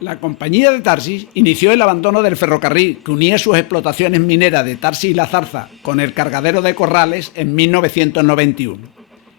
La compañía de Tarsis inició el abandono del ferrocarril que unía sus explotaciones mineras de Tarsis y La Zarza con el cargadero de Corrales en 1991,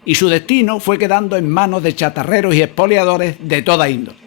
y su destino fue quedando en manos de chatarreros y expoliadores de toda índole,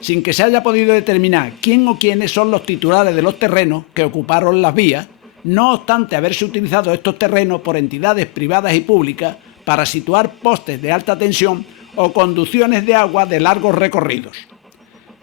sin que se haya podido determinar quién o quiénes son los titulares de los terrenos que ocuparon las vías, no obstante haberse utilizado estos terrenos por entidades privadas y públicas para situar postes de alta tensión o conducciones de agua de largos recorridos.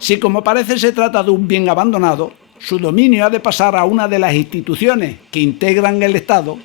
Si como parece se trata de un bien abandonado, su dominio ha de pasar a una de las instituciones que integran el Estado,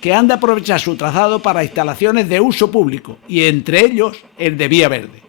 que han de aprovechar su trazado para instalaciones de uso público, y entre ellos el de Vía Verde.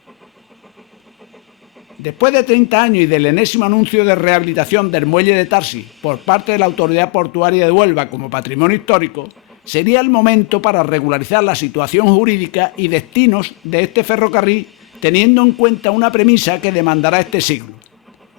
Después de 30 años y del enésimo anuncio de rehabilitación del muelle de Tarsis por parte de la Autoridad Portuaria de Huelva como patrimonio histórico, sería el momento para regularizar la situación jurídica y destinos de este ferrocarril, teniendo en cuenta una premisa que demandará este siglo.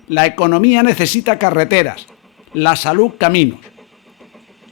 La economía necesita carreteras, la salud caminos.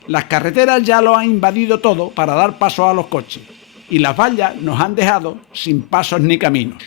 Las carreteras ya lo han invadido todo para dar paso a los coches, y las vallas nos han dejado sin pasos ni caminos.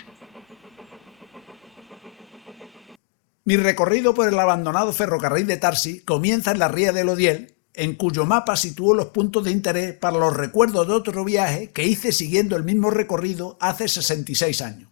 Mi recorrido por el abandonado ferrocarril de Tarsis comienza en la ría del Odiel, en cuyo mapa sitúo los puntos de interés para los recuerdos de otro viaje que hice siguiendo el mismo recorrido hace 66 años.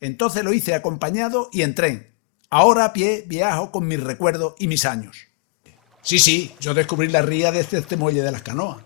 Entonces lo hice acompañado y en tren. Ahora a pie viajo con mis recuerdos y mis años. Sí, yo descubrí la ría desde este muelle de las Canoas.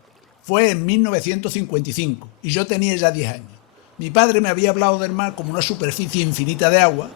Fue en 1955 y yo tenía ya 10 años. Mi padre me había hablado del mar como una superficie infinita de agua.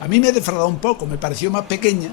A mí me defraudó un poco, me pareció más pequeña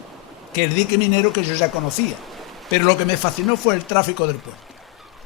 que el dique minero que yo ya conocía, pero lo que me fascinó fue el tráfico del puerto.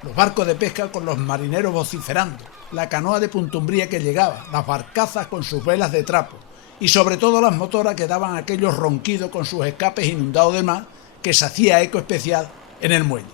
Los barcos de pesca con los marineros vociferando, la canoa de Punta Umbría que llegaba, las barcazas con sus velas de trapo y sobre todo las motoras que daban aquellos ronquidos con sus escapes inundados de mar que se hacía eco especial en el muelle.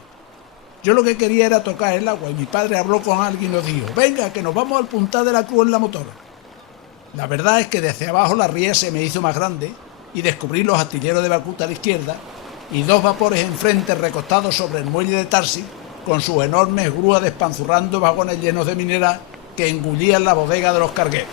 Yo lo que quería era tocar el agua y mi padre habló con alguien y nos dijo: venga, que nos vamos al Puntal de la Cruz en la motora. La verdad es que desde abajo la ría se me hizo más grande y descubrí los astilleros de Bacuta a la izquierda y dos vapores enfrente recostados sobre el muelle de Tarsis con sus enormes grúas despanzurrando vagones llenos de mineral que engullían la bodega de los cargueros.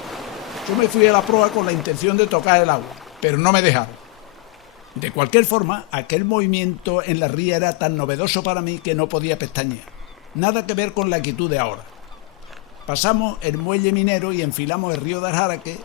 Yo me fui a la proa con la intención de tocar el agua, pero no me dejaron. De cualquier forma, aquel movimiento en la ría era tan novedoso para mí que no podía pestañear. Nada que ver con la quietud de ahora. Pasamos el muelle minero y enfilamos el río de Aljaraque,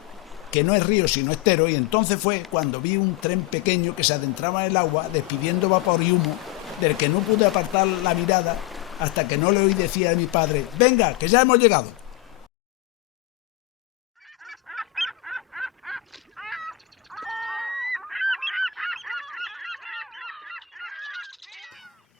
que no es río sino estero, y entonces fue cuando vi un tren pequeño que se adentraba en el agua despidiendo vapor y humo, del que no pude apartar la mirada hasta que no le oí decir a mi padre: venga, que ya hemos llegado.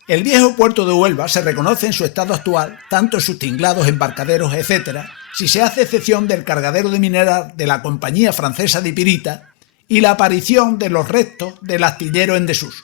El viejo puerto de Huelva se reconoce en su estado actual, tanto en sus tinglados, embarcaderos, etc., si se hace excepción del cargadero de mineral de la Compañía Francesa de Pirita y la aparición de los restos del astillero en desuso.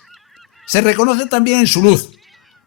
Se reconoce también en su luz,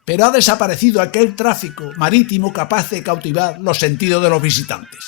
pero ha desaparecido aquel tráfico marítimo capaz de cautivar los sentidos de los visitantes.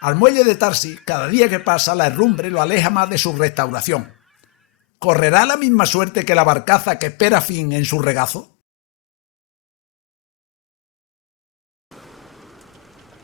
Al muelle de Tarsis, cada día que pasa, la herrumbre lo aleja más de su restauración. ¿Correrá la misma suerte que la barcaza que espera fin en su regazo?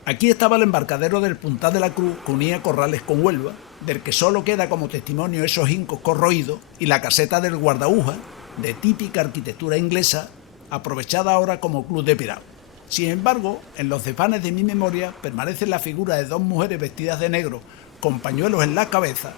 Aquí estaba el embarcadero del Puntal de la Cruz que unía Corrales con Huelva, del que solo queda como testimonio esos hincos corroídos y la caseta del Guardaúja, de típica arquitectura inglesa, aprovechada ahora como club de piratas. Sin embargo, en los desvanes de mi memoria permanece la figura de dos mujeres vestidas de negro con pañuelos en la cabeza,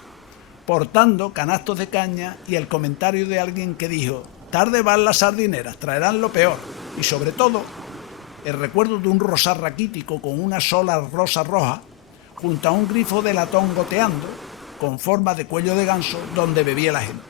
portando canastos de caña y el comentario de alguien que dijo: «Tarde van las sardineras, traerán lo peor», y sobre todo el recuerdo de un rosal raquítico con una sola rosa roja junto a un grifo de latón goteando con forma de cuello de ganso donde bebía la gente.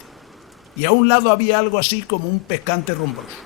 Y a un lado había algo así como un pescante rumbroso.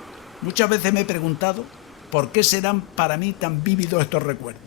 Muchas veces me he preguntado por qué serán para mí tan vívidos estos recuerdos.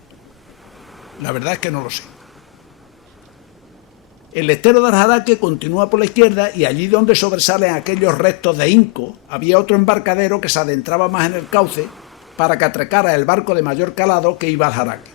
La verdad es que no lo sé. El estero de Aljaraque continúa por la izquierda y allí donde sobresalen aquellos restos de Inco había otro embarcadero que se adentraba más en el cauce para que atracara el barco de mayor calado que iba a Aljaraque.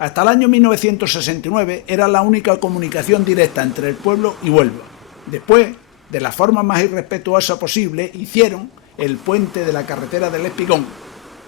Hasta el año 1969 era la única comunicación directa entre el pueblo y Huelva. Después, de la forma más irrespetuosa posible, hicieron el puente de la carretera del Espigón,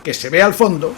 que se ve al fondo,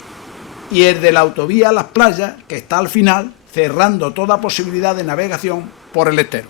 y el de la autovía a Las Playas, que está al final, cerrando toda posibilidad de navegación por el estero.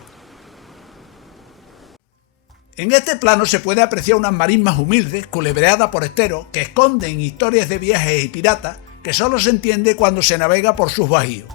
En este plano se puede apreciar unas marismas humildes, culebreadas por esteros, que esconden historias de viajes y piratas que solo se entiende cuando se navega por sus bajíos.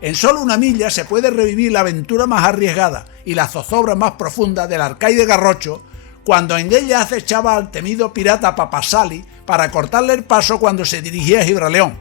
En solo una milla se puede revivir la aventura más arriesgada y la zozobra más profunda del Arcaide Garrocho, cuando en ella acechaba al temido pirata Papasali para cortarle el paso cuando se dirigía a Gibraleón.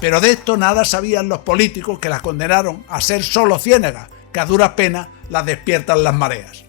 Pero de esto nada sabían los políticos que las condenaron a ser solo ciénegas, que a duras penas las despiertan las mareas.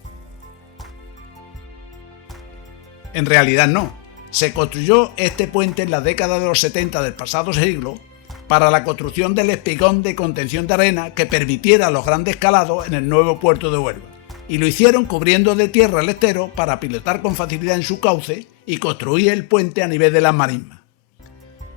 En realidad no. Se construyó este puente en la década de los 70 del pasado siglo para la construcción del espigón de contención de arena que permitiera los grandes calados en el nuevo puerto de Huelva. Y lo hicieron cubriendo de tierra el estero para pilotar con facilidad en su cauce y construir el puente a nivel de las marismas.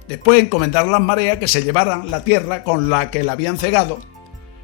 Después encomendaron las mareas que se llevaran la tierra con la que la habían cegado,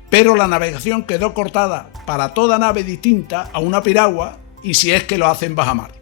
pero la navegación quedó cortada para toda nave distinta a una piragua y si es que lo hacen bajamar.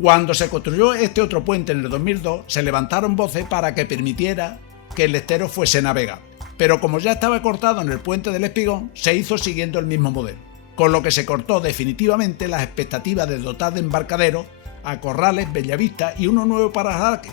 Cuando se construyó este otro puente en el 2002, se levantaron voces para que permitiera que el estero fuese navegable. Pero como ya estaba cortado en el puente del Espigón, se hizo siguiendo el mismo modelo, con lo que se cortó definitivamente las expectativas de dotar de embarcaderos a Corrales, Bellavista y uno nuevo para Aljaraque,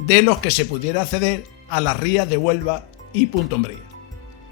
de los que se pudiera acceder a las rías de Huelva y Punta Umbría.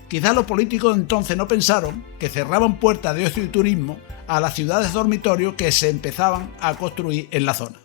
Quizás los políticos de entonces no pensaron que cerraban puertas de ocio y turismo a las ciudades dormitorios que se empezaban a construir en la zona.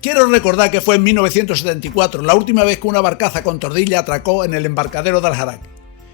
Quiero recordar que fue en 1974 la última vez que una barcaza con tordilla atracó en el embarcadero de Aljaraque.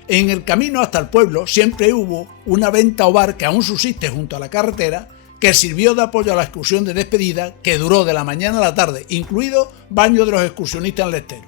En el camino hasta el pueblo siempre hubo una venta o bar que aún subsiste junto a la carretera, que sirvió de apoyo a la excursión de despedida que duró de la mañana a la tarde, incluido baño de los excursionistas en el estero.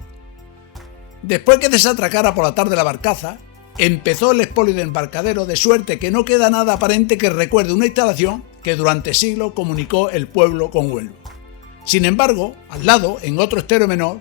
Después que desatracara por la tarde la barcaza, empezó el expolio del embarcadero, de suerte que no queda nada aparente que recuerde una instalación que durante siglos comunicó el pueblo con Huelva. Sin embargo, al lado, en otro estero menor,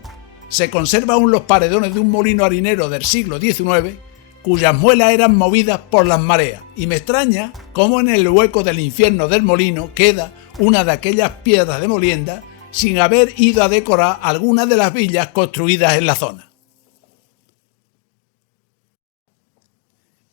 se conservan aún los paredones de un molino harinero del siglo XIX, cuyas muelas eran movidas por las mareas, y me extraña cómo en el hueco del infierno del molino queda una de aquellas piedras de molienda sin haber ido a decorar algunas de las villas construidas en la zona.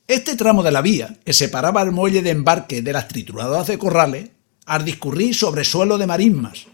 Este tramo de la vía, que separaba el muelle de embarque de las trituradoras de Corrales, al discurrir sobre suelo de marismas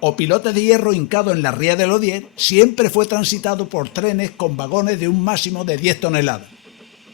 o pilotes de hierro hincados en la ría del Odier, siempre fue transitado por trenes con vagones de un máximo de 10 toneladas,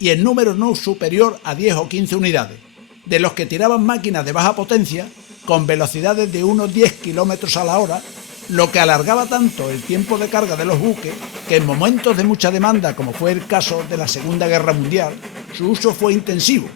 y en número no superior a 10 o 15 unidades, de los que tiraban máquinas de baja potencia con velocidades de unos 10 km a la hora, lo que alargaba tanto el tiempo de carga de los buques que en momentos de mucha demanda, como fue el caso de la Segunda Guerra Mundial, su uso fue intensivo,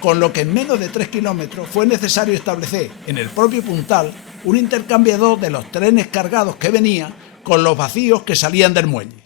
con lo que en menos de 3 kilómetros fue necesario establecer en el propio puntal un intercambiador de los trenes cargados que venían con los vacíos que salían del muelle.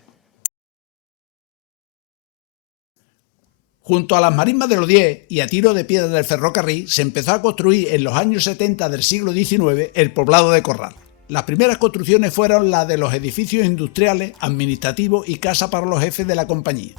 Junto a las marismas de los 10 y a tiro de piedra del ferrocarril se empezó a construir en los años 70 del siglo XIX el poblado de Corral. Las primeras construcciones fueron las de los edificios industriales, administrativos y casas para los jefes de la compañía.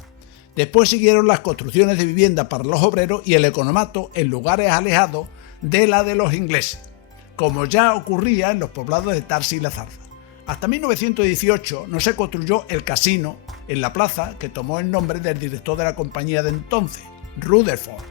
Después siguieron las construcciones de vivienda para los obreros y el economato en lugares alejados de la de los ingleses, como ya ocurría en los poblados de Tarsi y La Zarza. Hasta 1918 no se construyó el casino en la plaza que tomó el nombre del director de la compañía de entonces, Rutherford.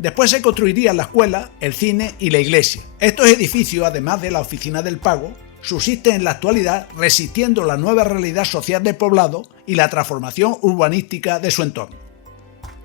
Después se construirían la escuela, el cine y la iglesia. Estos edificios, además de la oficina del pago, subsisten en la actualidad resistiendo la nueva realidad social del poblado y la transformación urbanística de su entorno.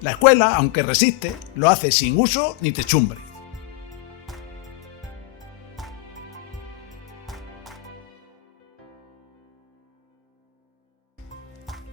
La escuela, aunque resiste, lo hace sin uso ni techumbre.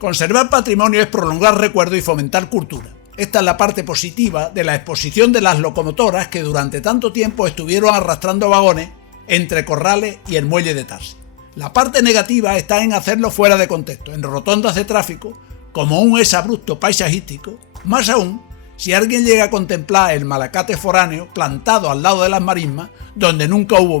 Conservar patrimonio es prolongar recuerdo y fomentar cultura. Esta es la parte positiva de la exposición de las locomotoras que durante tanto tiempo estuvieron arrastrando vagones entre Corrales y el muelle de Tarsi. La parte negativa está en hacerlo fuera de contexto, en rotondas de tráfico, como un exabrupto paisajístico, más aún si alguien llega a contemplar el Malacate foráneo plantado al lado de las marismas donde nunca hubo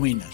minas.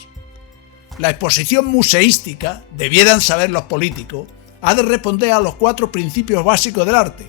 La exposición museística, debieran saber los políticos, ha de responder a los 4 principios básicos del arte: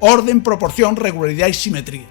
orden, proporción, regularidad y simetría.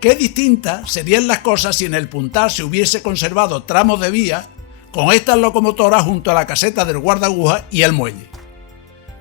Qué distintas serían las cosas si en el Puntal se hubiese conservado tramos de vía con estas locomotoras junto a la caseta del guardagujas y el muelle.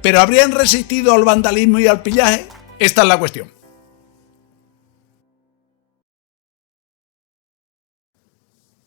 ¿Pero habrían resistido al vandalismo y al pillaje? Esta es la cuestión.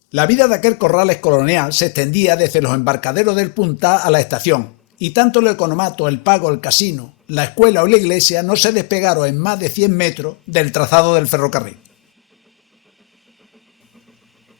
La vida de aquel Corrales colonial se extendía desde los embarcaderos del Puntal a la estación, y tanto el economato, el pago, el casino, la escuela o la iglesia no se despegaron en más de 100 metros del trazado del ferrocarril.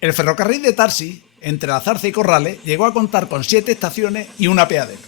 El ferrocarril de Tarsi, entre La Zarza y Corrales, llegó a contar con 7 estaciones y un apeadero.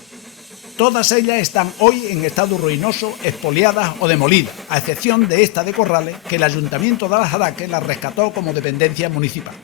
Todas ellas están hoy en estado ruinoso, expoliadas o demolidas, a excepción de esta de Corrales, que el Ayuntamiento de Aljaraque la rescató como dependencia municipal.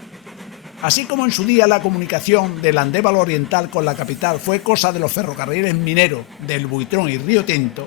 Así como en su día la comunicación del Andévalo Oriental con la capital fue cosa de los ferrocarriles mineros del Buitrón y Río Tinto,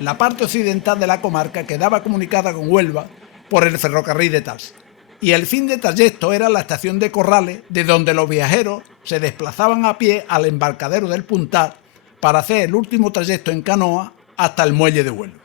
la parte occidental de la comarca quedaba comunicada con Huelva por el ferrocarril de Tarsi. Y el fin de trayecto era la estación de Corrales, de donde los viajeros se desplazaban a pie al embarcadero del Puntal para hacer el último trayecto en canoa hasta el muelle de Huelva.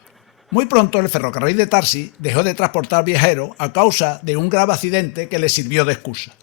Muy pronto el ferrocarril de Tarsi dejó de transportar viajeros a causa de un grave accidente que le sirvió de excusa,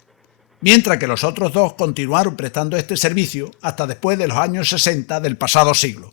mientras que los otros 2 continuaron prestando este servicio hasta después de los años 60 del pasado siglo.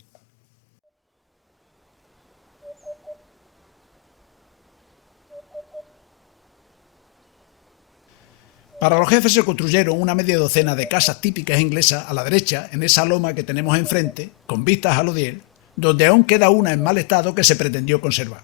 Para los jefes se construyeron una media docena de casas típicas inglesas a la derecha, en esa loma que tenemos enfrente, con vistas al Odiel, donde aún queda una en mal estado que se pretendió conservar.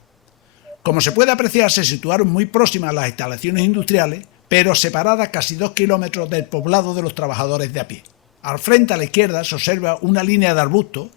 Como se puede apreciar, se situaron muy próximas a las instalaciones industriales, pero separadas casi 2 kilómetros del poblado de los trabajadores de a pie. Al frente, a la izquierda, se observa una línea de arbustos,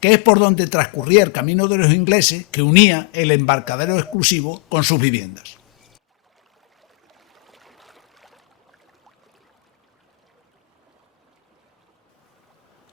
que es por donde transcurría el camino de los ingleses que unía el embarcadero exclusivo con sus viviendas.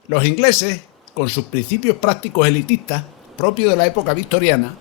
Los ingleses, con sus principios prácticos elitistas, propios de la época victoriana,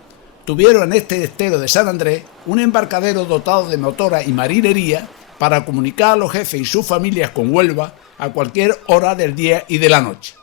tuvieron en este estero de San Andrés un embarcadero dotado de motora y marinería para comunicar a los jefes y sus familias con Huelva a cualquier hora del día y de la noche.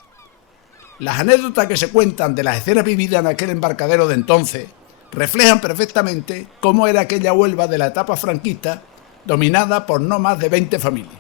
Las anécdotas que se cuentan de las escenas vividas en aquel embarcadero de entonces reflejan perfectamente cómo era aquella Huelva de la etapa franquista, dominada por no más de 20 familias.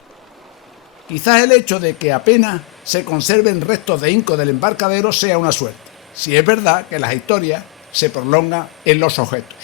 Quizás el hecho de que apenas se conserven restos de hinco del embarcadero sea una suerte, si es verdad que las historias se prolongan en los objetos.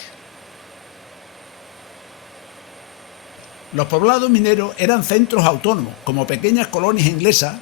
Los poblados mineros eran centros autónomos, como pequeñas colonias inglesas,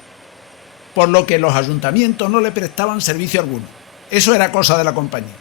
por lo que los ayuntamientos no le prestaban servicio alguno. Eso era cosa de la compañía.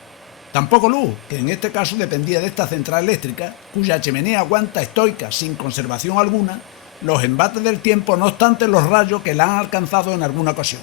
Tampoco luz, que en este caso dependía de esta central eléctrica, cuya chimenea aguanta estoica sin conservación alguna los embates del tiempo, no obstante los rayos que la han alcanzado en alguna ocasión.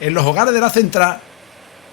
En los hogares de la central,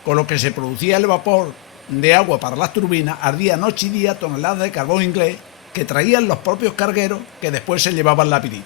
con lo que se producía el vapor de agua para las turbinas, ardía noche y día toneladas de carbón inglés que traían los propios cargueros que después se llevaban la pirita.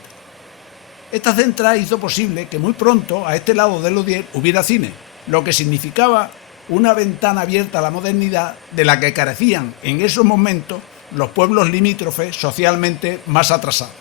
Esta central hizo posible que muy pronto a este lado del Odiel hubiera cine, lo que significaba una ventana abierta a la modernidad de la que carecían en esos momentos los pueblos limítrofes socialmente más atrasados.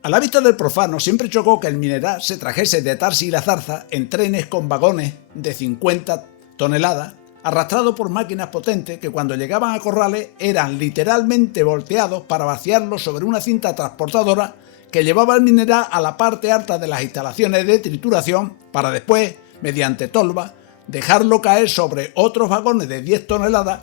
A la vista del profano siempre chocó que el mineral se trajese de Tarsi y La Zarza en trenes con vagones de 50 toneladas, arrastrados por máquinas potentes que cuando llegaban a Corrales eran literalmente volteados para vaciarlos sobre una cinta transportadora que llevaba el mineral a la parte alta de las instalaciones de trituración para después, mediante tolva, dejarlo caer sobre otros vagones de 10 toneladas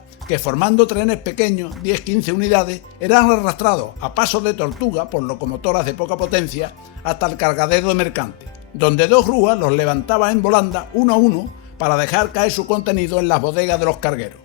que, formando trenes pequeños, 10-15 unidades, eran arrastrados a paso de tortuga por locomotoras de poca potencia hasta el cargadero de mercantes, donde 2 grúas los levantaban en volanda uno a uno para dejar caer su contenido en las bodegas de los cargueros.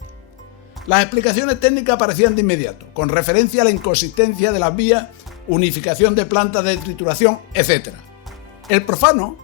Las explicaciones técnicas aparecían de inmediato, con referencia a la inconsistencia de las vías, unificación de plantas de trituración, etc. El profano,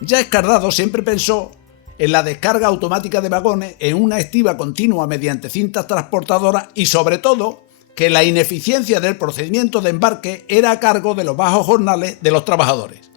ya escardado, siempre pensó en la descarga automática de vagones, en una estiba continua mediante cintas transportadoras y, sobre todo, que la ineficiencia del procedimiento de embarque era a cargo de los bajos jornales de los trabajadores.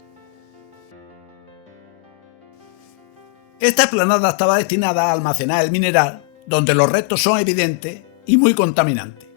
Esta explanada estaba destinada a almacenar el mineral, donde los restos son evidentes y muy contaminantes.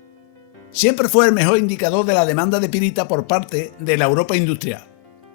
Siempre fue el mejor indicador de la demanda de pirita por parte de la Europa industrial.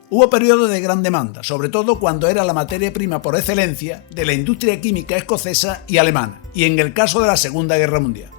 Hubo periodos de gran demanda, sobre todo cuando era la materia prima por excelencia de la industria química escocesa y alemana, y en el caso de la Segunda Guerra Mundial.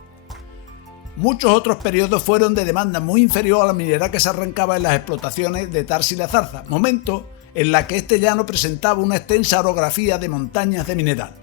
Muchos otros periodos fueron de demanda muy inferior a la mineral que se arrancaba en las explotaciones de Tarsi y La Zarza, momento en la que este llano presentaba una extensa orografía de montañas de mineral.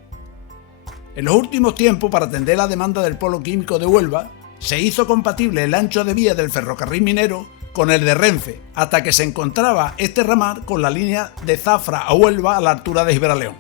En los últimos tiempos, para atender la demanda del polo químico de Huelva, se hizo compatible el ancho de vía del ferrocarril minero con el de Renfe, hasta que se encontraba este ramal con la línea de Zafra a Huelva a la altura de Gibraleón.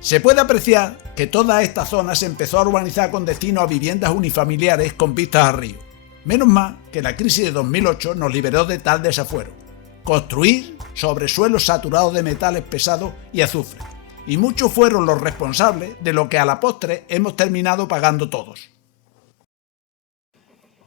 Se puede apreciar que toda esta zona se empezó a urbanizar con destino a viviendas unifamiliares con vistas al río. Menos mal que la crisis de 2008 nos liberó de tal desafuero. Construir sobre suelos saturados de metales pesados y azufre. Y muchos fueron los responsables de lo que a la postre hemos terminado pagando todos.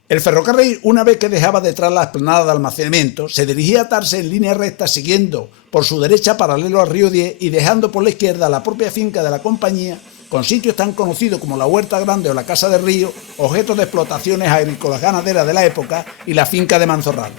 El ferrocarril, una vez que dejaba detrás la explanada de almacenamiento, se dirigía a Tarse en línea recta siguiendo por su derecha paralelo al río Diez y dejando por la izquierda la propia finca de la compañía, con sitios tan conocidos como la Huerta Grande o la Casa del Río, objetos de explotaciones agrícolas ganaderas de la época, y la finca de Manzorral.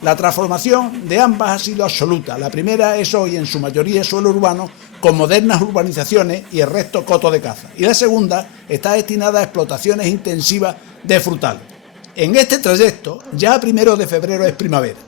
La transformación de ambas ha sido absoluta. La primera es hoy en su mayoría suelo urbano con modernas urbanizaciones y el resto coto de caza, y la segunda está destinada a explotaciones intensivas de frutales. En este trayecto, ya a 1 de febrero es primavera,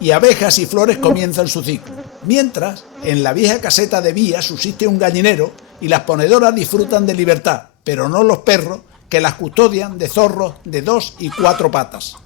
y abejas y flores comienzan su ciclo, mientras en la vieja caseta de vía subsiste un gallinero y las ponedoras disfrutan de libertad, pero no los perros que las custodian de zorros de 2 y 4 patas.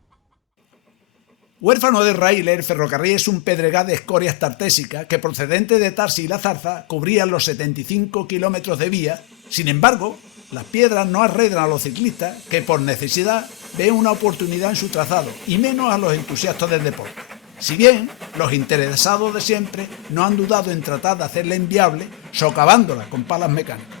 Huérfano de raíles, el ferrocarril es un pedregal de escorias tartésicas que, procedente de Tarsi y La Zarza, cubrían los 75 kilómetros de vía. Sin embargo, las piedras no arredran a los ciclistas que, por necesidad, ven una oportunidad en su trazado, y menos a los entusiastas del deporte. Si bien los interesados de siempre no han dudado en tratar de hacerla inviable, socavándola con palas mecánicas.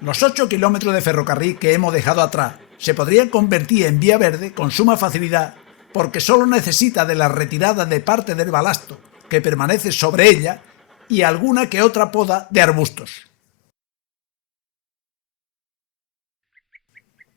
Los 8 kilómetros de ferrocarril que hemos dejado atrás se podrían convertir en vía verde con suma facilidad, porque solo necesita de la retirada de parte del balasto que permanece sobre ella y alguna que otra poda de arbustos.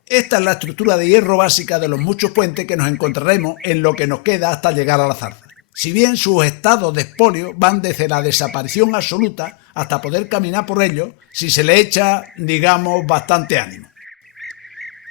Esta es la estructura de hierro básica de los muchos puentes que nos encontraremos en lo que nos queda hasta llegar a La Zarza. Si bien sus estados de expolio van desde la desaparición absoluta hasta poder caminar por ellos si se le echa, digamos, bastante ánimo.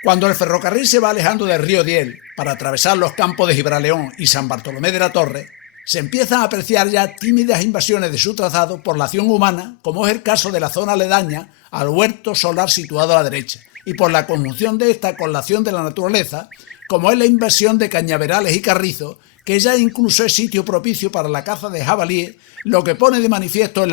Cuando el ferrocarril se va alejando del río Diel para atravesar los campos de Gibraleón y San Bartolomé de la Torre, se empiezan a apreciar ya tímidas invasiones de su trazado por la acción humana, como es el caso de la zona aledaña al huerto solar situado a la derecha, y por la conjunción de esta con la acción de la naturaleza, como es la invasión de cañaverales y carrizos, que ya incluso es sitio propicio para la caza de jabalíes, lo que pone de manifiesto el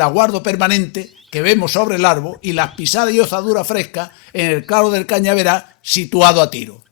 aguardo permanente que vemos sobre el árbol y las pisadas y ozaduras frescas en el claro del cañaveral situado a tiro.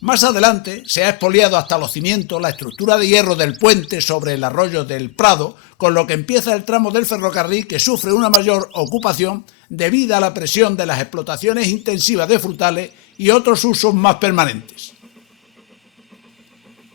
Más adelante se ha expoliado hasta los cimientos la estructura de hierro del puente sobre el arroyo del Prado, con lo que empieza el tramo del ferrocarril que sufre una mayor ocupación debido a la presión de las explotaciones intensivas de frutales y otros usos más permanentes.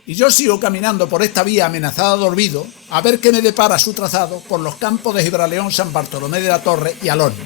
Y yo sigo caminando por esta vía amenazada de olvido a ver qué me depara su trazado por los campos de Gibraleón, San Bartolomé de la Torre y Alhorno.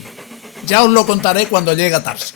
Ya os lo contaré cuando llegue a Tarsis.